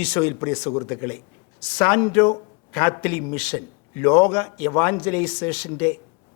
ഈശോയിൽ പ്രിയ സുഹൃത്തുക്കളെ, സാൻഡോ Catholic mission ലോക എവാഞ്ചലൈസേഷൻ്റെ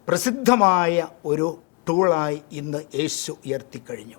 പ്രസിദ്ധമായ ഒരു ടൂളായി ഇന്ന് യേശു ഉയർത്തിക്കഴിഞ്ഞു.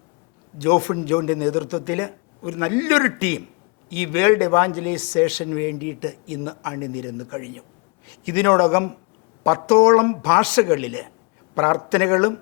ജോഫിൻ ജോണിൻ്റെ നേതൃത്വത്തിൽ ഒരു നല്ലൊരു ടീം ഈ വേൾഡ് എവാഞ്ചലൈസേഷന് വേണ്ടിയിട്ട് ഇന്ന് അണിനിരന്ന് കഴിഞ്ഞു. ഇതിനോടകം 10ഓളം ഭാഷകളിൽ പ്രാർത്ഥനകളും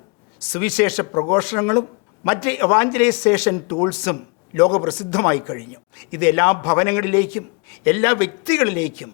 സുവിശേഷ പ്രഘോഷണങ്ങളും മറ്റ് എവാഞ്ചലൈസേഷൻ ടൂൾസും ലോകപ്രസിദ്ധമായി കഴിഞ്ഞു. ഇത് എല്ലാ ഭവനങ്ങളിലേക്കും എല്ലാ വ്യക്തികളിലേക്കും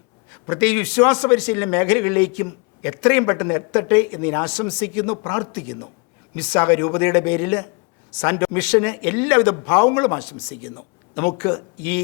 പ്രത്യേകിച്ച് വിശ്വാസ പരിശീലന മേഖലകളിലേക്കും എത്രയും പെട്ടെന്ന് എത്തട്ടെ എന്ന് ഞാൻ ആശംസിക്കുന്നു, പ്രാർത്ഥിക്കുന്നു. മിസ്സാഗ രൂപതയുടെ പേരിൽ സാൻഡോ മിഷന് എല്ലാവിധ ഭാവങ്ങളും ആശംസിക്കുന്നു. നമുക്ക് ഈ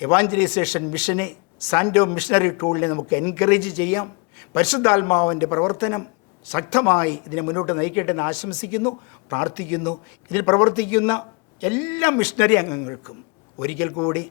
എവാഞ്ചലൈസേഷൻ മിഷനെ, സാൻഡോ മിഷണറി ടൂളിനെ നമുക്ക് എൻകറേജ് ചെയ്യാം. പരിശുദ്ധാത്മാവിൻ്റെ പ്രവർത്തനം ശക്തമായി ഇതിനെ മുന്നോട്ട് നയിക്കട്ടെ എന്ന് ആശംസിക്കുന്നു, പ്രാർത്ഥിക്കുന്നു. ഇതിൽ പ്രവർത്തിക്കുന്ന എല്ലാ മിഷണറി അംഗങ്ങൾക്കും ഒരിക്കൽ കൂടി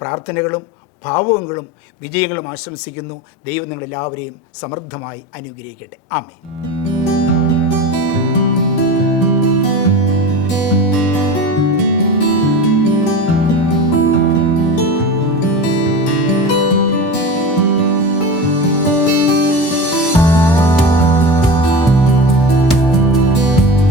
പ്രാർത്ഥനകളും ഭാവുകങ്ങളും വിജയങ്ങളും ആശംസിക്കുന്നു. ദൈവം നിങ്ങളെല്ലാവരെയും സമൃദ്ധമായി അനുഗ്രഹിക്കട്ടെ. ആമേൻ.